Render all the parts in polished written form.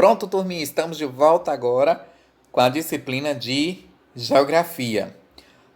Pronto, turminha, estamos de volta agora com a disciplina de Geografia.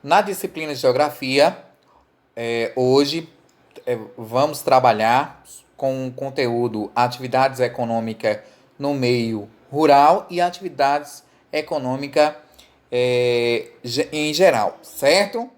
Na disciplina de Geografia, hoje vamos trabalhar com o conteúdo Atividades Econômicas no Meio Rural e Atividades Econômicas em geral, certo?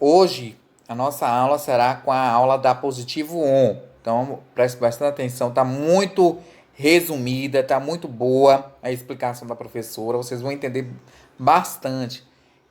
Hoje a nossa aula será com a aula da Positivo 1. Então, preste bastante atenção, está muito resumida, está muito boa a explicação da professora, vocês vão entender bastante.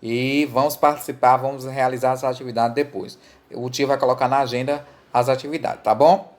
E vamos participar, vamos realizar essa atividade depois. O tio vai colocar na agenda as atividades, tá bom?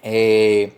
É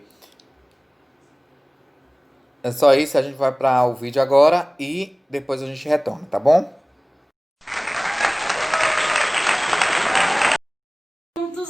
só isso, a gente vai para o vídeo agora e depois a gente retorna, tá bom?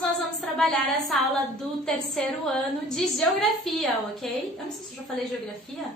Nós vamos trabalhar essa aula do terceiro ano de Geografia, ok? Eu não sei se eu já falei Geografia,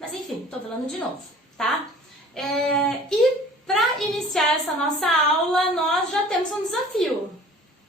mas enfim, tô falando de novo, tá? E para iniciar essa nossa aula, nós já temos um desafio.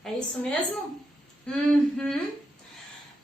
É isso mesmo?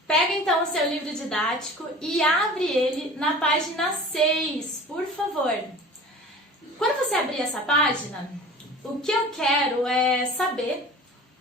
Pega então o seu livro didático e abre ele na página 6, por favor. Quando você abrir essa página, o que eu quero é saber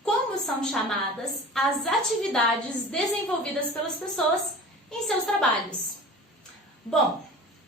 como são chamadas as atividades desenvolvidas pelas pessoas em seus trabalhos. Bom,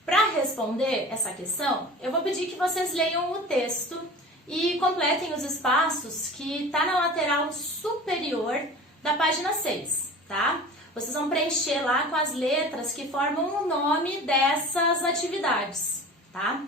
para responder essa questão, eu vou pedir que vocês leiam o texto e completem os espaços que está na lateral superior da página 6, tá? Vocês vão preencher lá com as letras que formam o nome dessas atividades, tá?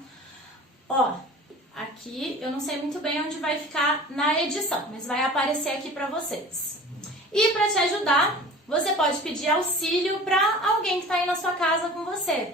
Ó, aqui eu não sei muito bem onde vai ficar na edição, mas vai aparecer aqui para vocês. E para te ajudar, você pode pedir auxílio para alguém que está aí na sua casa com você.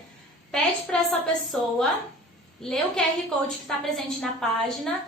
Pede para essa pessoa, lê o QR Code que está presente na página.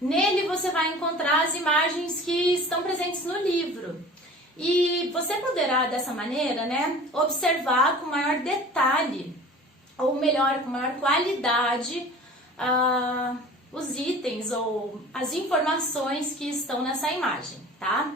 Nele você vai encontrar as imagens que estão presentes no livro. E você poderá, dessa maneira, né, observar com maior detalhe, ou melhor, com maior qualidade, os itens ou as informações que estão nessa imagem, tá?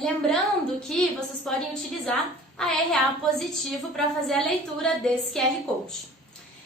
Lembrando que vocês podem utilizar a RA Positivo para fazer a leitura desse QR Code.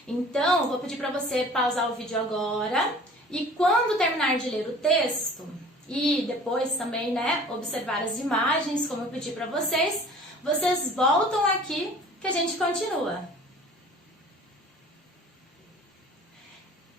Então, eu vou pedir para você pausar o vídeo agora e quando terminar de ler o texto e depois também, né, observar as imagens, como eu pedi para vocês, vocês voltam aqui que a gente continua.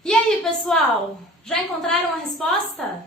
E aí, pessoal? Já encontraram a resposta?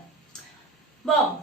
Bom,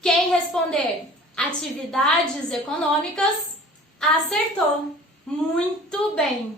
quem responder atividades econômicas acertou. Muito bem.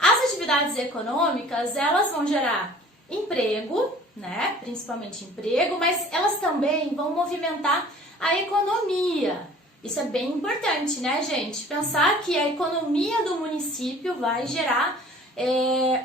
As atividades econômicas, elas vão gerar emprego, né? Principalmente emprego, mas elas também vão movimentar a economia. Isso é bem importante, né, gente? Pensar que a economia do município vai gerar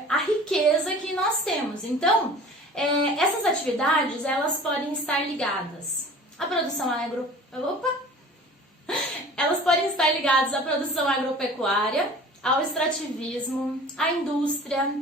a riqueza que nós temos. Então, essas atividades, elas podem estar ligadas à produção Elas podem estar ligadas à produção agropecuária, ao extrativismo, à indústria,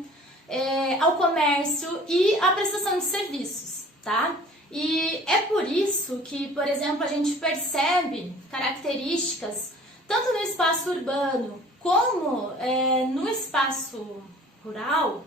ao comércio e à prestação de serviços, tá? E é por isso que, por exemplo, a gente percebe características tanto no espaço urbano como no espaço rural,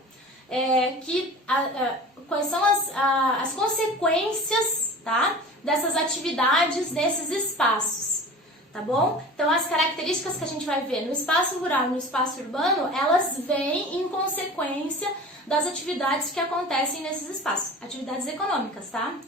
quais são as consequências, tá, dessas atividades nesses espaços, tá bom? Então, as características que a gente vai ver no espaço rural e no espaço urbano, elas vêm em consequência das atividades que acontecem nesses espaços, atividades econômicas, tá?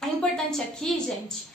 É importante aqui, gente,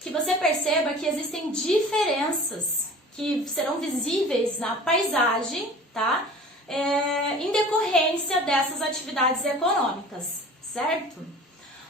que você perceba que existem diferenças que serão visíveis na paisagem, tá? Em decorrência dessas atividades econômicas, certo?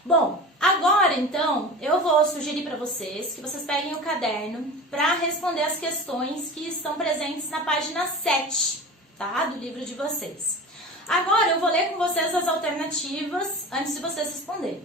Bom, agora então eu vou sugerir para vocês que vocês peguem o caderno para responder as questões que estão presentes na página 7, tá? Do livro de vocês. Agora eu vou ler com vocês as alternativas antes de vocês responderem.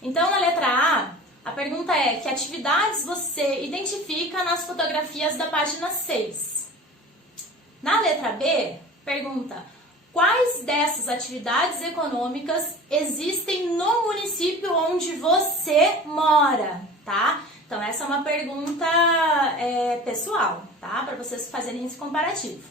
Então, na letra A pergunta é: que atividades você identifica nas fotografias da página 6? Na letra B, pergunta: quais dessas atividades econômicas existem no município onde você mora, tá? Então, essa é uma pergunta pessoal, tá? Para vocês fazerem esse comparativo.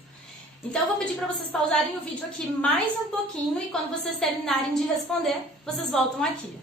Então, eu vou pedir para vocês pausarem o vídeo aqui mais um pouquinho e quando vocês terminarem de responder, vocês voltam aqui.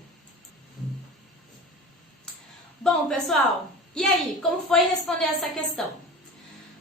Bom, pessoal, e aí? Como foi responder essa questão?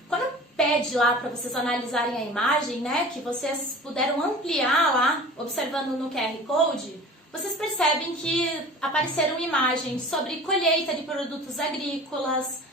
Quando pede lá para vocês analisarem a imagem, né, que vocês puderam ampliar lá, observando no QR Code, vocês percebem que apareceram imagens sobre colheita de produtos agrícolas,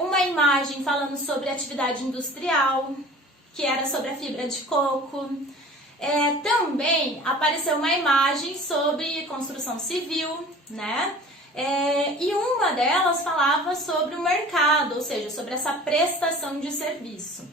uma imagem falando sobre atividade industrial, que era sobre a fibra de coco. Também apareceu uma imagem sobre construção civil, né? E uma delas falava sobre o mercado, ou seja, sobre essa prestação de serviço.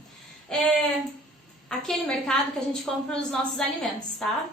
Aquele mercado que a gente compra os nossos alimentos, tá?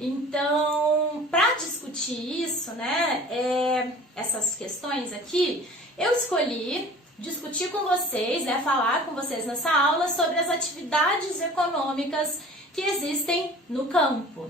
Então, para discutir isso, né, essas questões aqui, eu escolhi discutir com vocês, né, falar com vocês nessa aula sobre as atividades econômicas que existem no campo.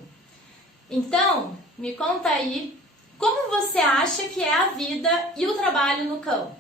Então, me conta aí, como você acha que é a vida e o trabalho no campo?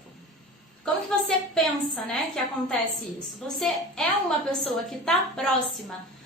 Como que você pensa, né, que acontece isso? Você é uma pessoa que está próxima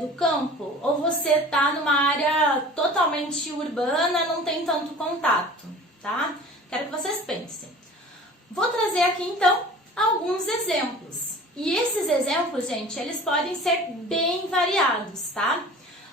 do campo ou você está numa área totalmente urbana, não tem tanto contato, tá? Quero que vocês pensem. Vou trazer aqui, então, alguns exemplos. E esses exemplos, gente, eles podem ser bem variados, tá?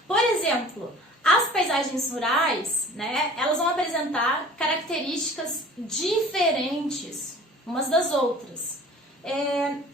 Por exemplo, as paisagens rurais, né, elas vão apresentar características diferentes umas das outras.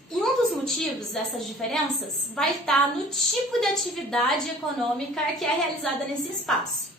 E um dos motivos dessas diferenças vai estar no tipo de atividade econômica que é realizada nesse espaço.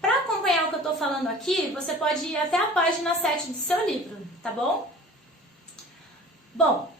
Para acompanhar o que eu estou falando aqui, você pode ir até a página 7 do seu livro, tá bom? Bom,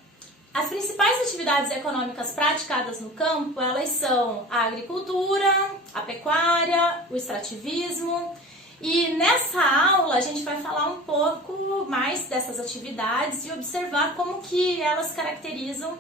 as principais atividades econômicas praticadas no campo, elas são a agricultura, a pecuária, o extrativismo. E nessa aula a gente vai falar um pouco mais dessas atividades e observar como que elas caracterizam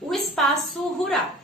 o espaço rural.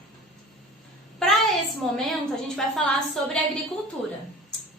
Para esse momento a gente vai falar sobre a agricultura.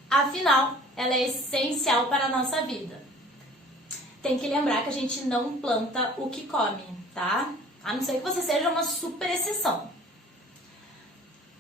Afinal, ela é essencial para a nossa vida. Tem que lembrar que a gente não planta o que come, tá? A não ser que você seja uma super exceção.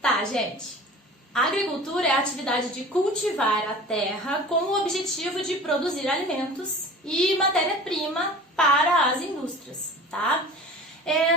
Tá, gente? A agricultura é a atividade de cultivar a terra com o objetivo de produzir alimentos e matéria-prima para as indústrias, tá?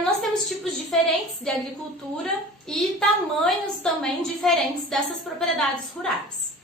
Nós temos tipos diferentes de agricultura e tamanhos também diferentes dessas propriedades rurais.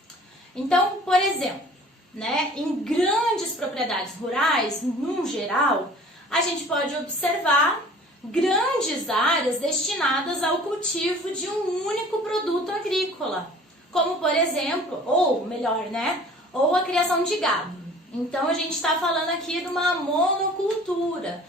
Então, por exemplo, né, em grandes propriedades rurais, num geral, a gente pode observar grandes áreas destinadas ao cultivo de um único produto agrícola, como por exemplo, ou melhor, né, ou a criação de gado. Então a gente está falando aqui de uma monocultura.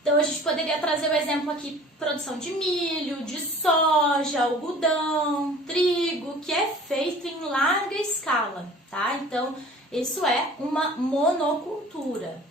Então a gente poderia trazer o exemplo aqui, produção de milho, de soja, algodão, trigo, que é feito em larga escala, tá? Então isso é uma monocultura.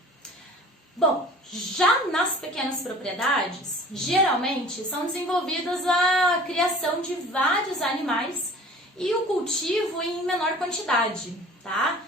Bom, já nas pequenas propriedades, geralmente são desenvolvidas a criação de vários animais e o cultivo em menor quantidade, tá?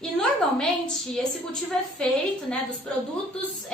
E normalmente esse cultivo é feito, né, dos produtos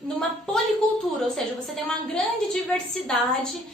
numa policultura, ou seja, você tem uma grande diversidade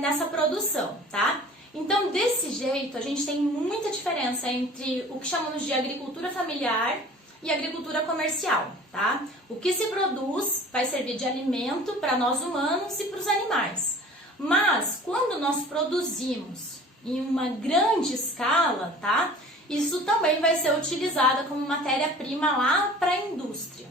nessa produção, tá? Então, desse jeito, a gente tem muita diferença entre o que chamamos de agricultura familiar e agricultura comercial, tá? O que se produz vai servir de alimento para nós humanos e para os animais. Mas, quando nós produzimos em uma grande escala, tá? Isso também vai ser utilizado como matéria-prima lá para a indústria.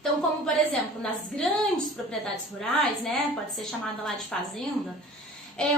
Então, como por exemplo, nas grandes propriedades rurais, né? Pode ser chamada lá de fazenda,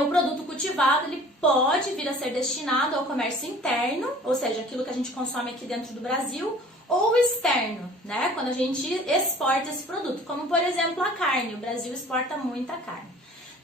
o produto cultivado ele pode vir a ser destinado ao comércio interno, ou seja, aquilo que a gente consome aqui dentro do Brasil, ou externo, né? Quando a gente exporta esse produto, como por exemplo a carne, o Brasil exporta muita carne.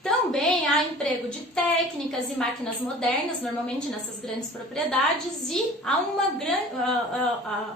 Também há emprego de técnicas e máquinas modernas, normalmente nessas grandes propriedades, e há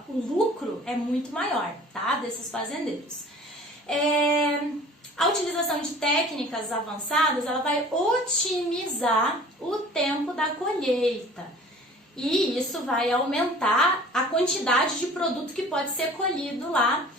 o lucro é muito maior, tá? Desses fazendeiros. A utilização de técnicas avançadas, ela vai otimizar o tempo da colheita. E isso vai aumentar a quantidade de produto que pode ser colhido lá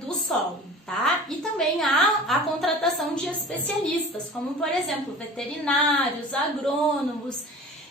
do solo, tá? E também há a contratação de especialistas, como por exemplo veterinários, agrônomos,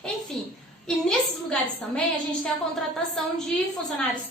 enfim. E nesses lugares também a gente tem a contratação de funcionários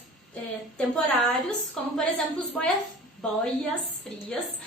temporários, como por exemplo os boias frias,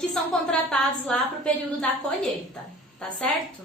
que são contratados lá para o período da colheita, tá certo?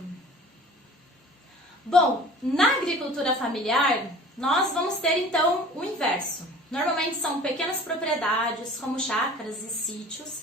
Bom, na agricultura familiar, nós vamos ter então o inverso. Normalmente são pequenas propriedades, como chácaras e sítios,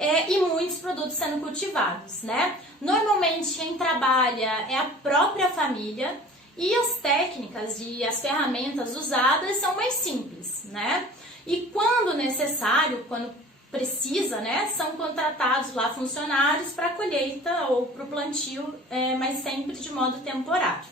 e muitos produtos sendo cultivados, né? Normalmente quem trabalha é a própria família e as técnicas e as ferramentas usadas são mais simples, né? E quando necessário, quando precisa, né, são contratados lá funcionários para a colheita ou para o plantio, mas sempre de modo temporário.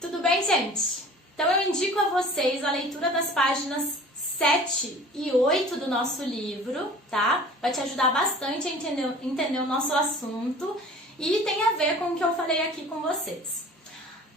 Tudo bem, gente? Então eu indico a vocês a leitura das páginas 7 e 8 do nosso livro, tá? Vai te ajudar bastante a entender o nosso assunto e tem a ver com o que eu falei aqui com vocês.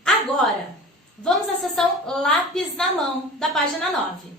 Agora, vamos à seção Lápis na Mão, da página 9.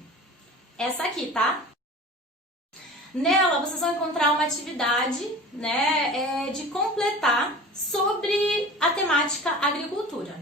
Essa aqui, tá? Nela, vocês vão encontrar uma atividade, né, de completar sobre a temática agricultura.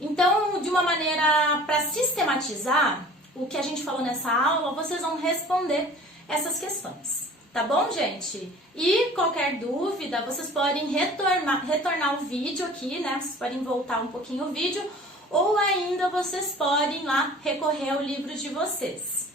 Então, de uma maneira para sistematizar o que a gente falou nessa aula, vocês vão responder essas questões. Tá bom, gente? E qualquer dúvida, vocês podem retornar o vídeo aqui, né? Vocês podem voltar um pouquinho o vídeo, ou ainda vocês podem lá recorrer ao livro de vocês.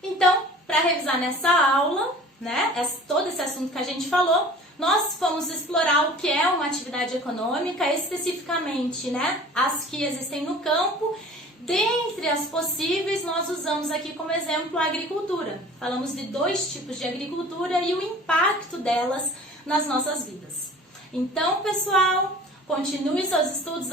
Então, para revisar nessa aula, né, todo esse assunto que a gente falou, nós fomos explorar o que é uma atividade econômica, especificamente, né, as que existem no campo. Dentre as possíveis, nós usamos aqui como exemplo a agricultura. Falamos de 2 tipos de agricultura e o impacto delas nas nossas vidas. Então, pessoal, continue seus estudos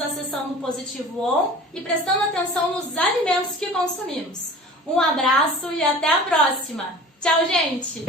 acessando o Positivo On e prestando atenção nos alimentos que consumimos. Um abraço e até a próxima! Tchau, gente!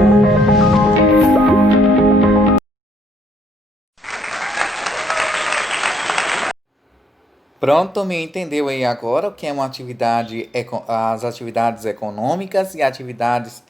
Pronto, me entendeu aí agora o que é uma atividade, as atividades econômicas e atividades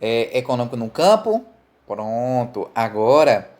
econômicas no campo? Pronto, agora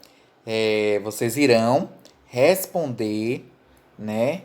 vocês irão responder, né,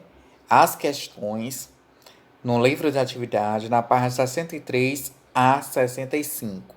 as questões no livro de atividade, na página 63 a 65,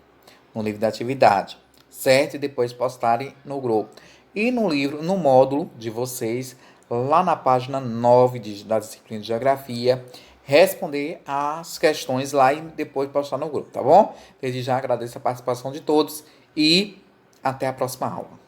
no livro de atividade, certo? E depois postarem no grupo. E no livro, no módulo de vocês, lá na página 9 da disciplina de Geografia, responder as questões lá e depois postar no grupo, tá bom? Desde já agradeço a participação de todos e até a próxima aula.